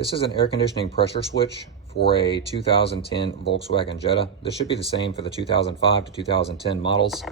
This is an air conditioning pressure switch for a 2010 Volkswagen Jetta. This should be the same for the 2005 to 2010 models.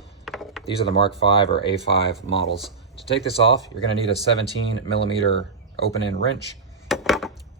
These are the Mark V or A5 models. To take this off, you're going to need a 17mm open-end wrench.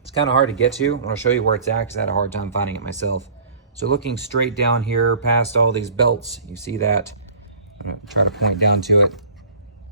It's kind of hard to get to. I want to show you where it's at because I had a hard time finding it myself. So looking straight down here past all these belts, you see that. I'm going to try to point down to it.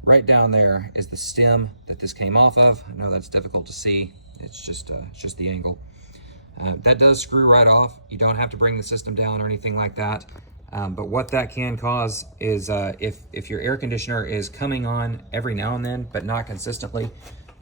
Right down there is the stem that this came off of. I know that's difficult to see. It's just the angle. That does screw right off. You don't have to bring the system down or anything like that. But what that can cause is if your air conditioner is coming on every now and then, but not consistently,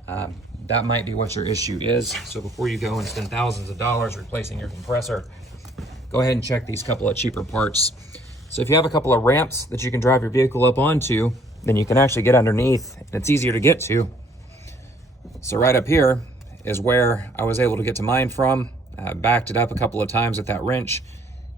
that might be what your issue is. So before you go and spend thousands of dollars replacing your compressor, go ahead and check these couple of cheaper parts. So if you have a couple of ramps that you can drive your vehicle up onto, then you can actually get underneath and it's easier to get to. So right up here is where I was able to get to mine from. Backed it up a couple of times with that wrench,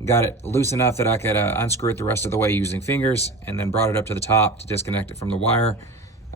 got it loose enough that I could unscrew it the rest of the way using fingers, and then brought it up to the top to disconnect it from the wire.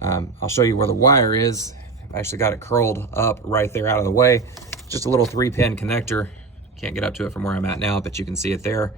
I'll show you where the wire is. I actually got it curled up right there out of the way. Just a little 3-pin connector. Can't get up to it from where I'm at now, but you can see it there.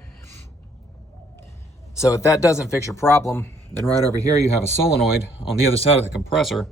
So if that doesn't fix your problem, then right over here you have a solenoid on the other side of the compressor.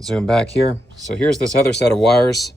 Zoom back here. So here's this other set of wires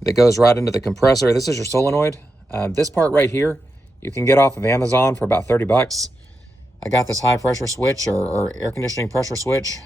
that goes right into the compressor. This is your solenoid. This part right here, you can get off of Amazon for about 30 bucks. I got this high pressure switch or air conditioning pressure switch,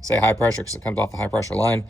say high pressure because it comes off the high pressure line,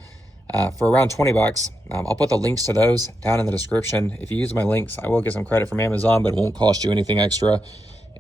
for around 20 bucks. I'll put the links to those down in the description. If you use my links, I will get some credit from Amazon, but it won't cost you anything extra.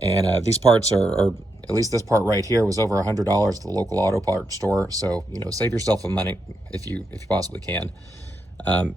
And these parts are at least this part right here was over $100 at the local auto parts store. So, you know, save yourself some money if you possibly can.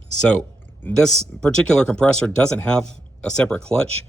So this particular compressor doesn't have a separate clutch.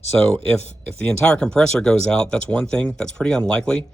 So if the entire compressor goes out, that's one thing. That's pretty unlikely.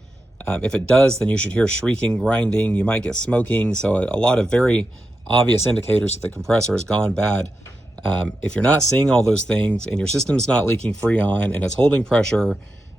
If it does, then you should hear shrieking, grinding. You might get smoking. So a lot of very obvious indicators that the compressor has gone bad. If you're not seeing all those things and your system's not leaking freon and it's holding pressure,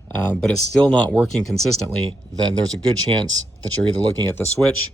but it's still not working consistently, then there's a good chance that you're either looking at the switch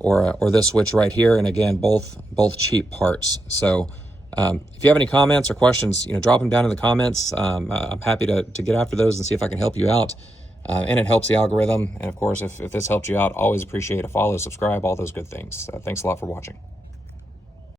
or this switch right here. And again, both cheap parts. So if you have any comments or questions, you know, drop them down in the comments. I'm happy to get after those and see if I can help you out. And it helps the algorithm. And of course, if this helped you out, always appreciate a follow, subscribe, all those good things. Thanks a lot for watching.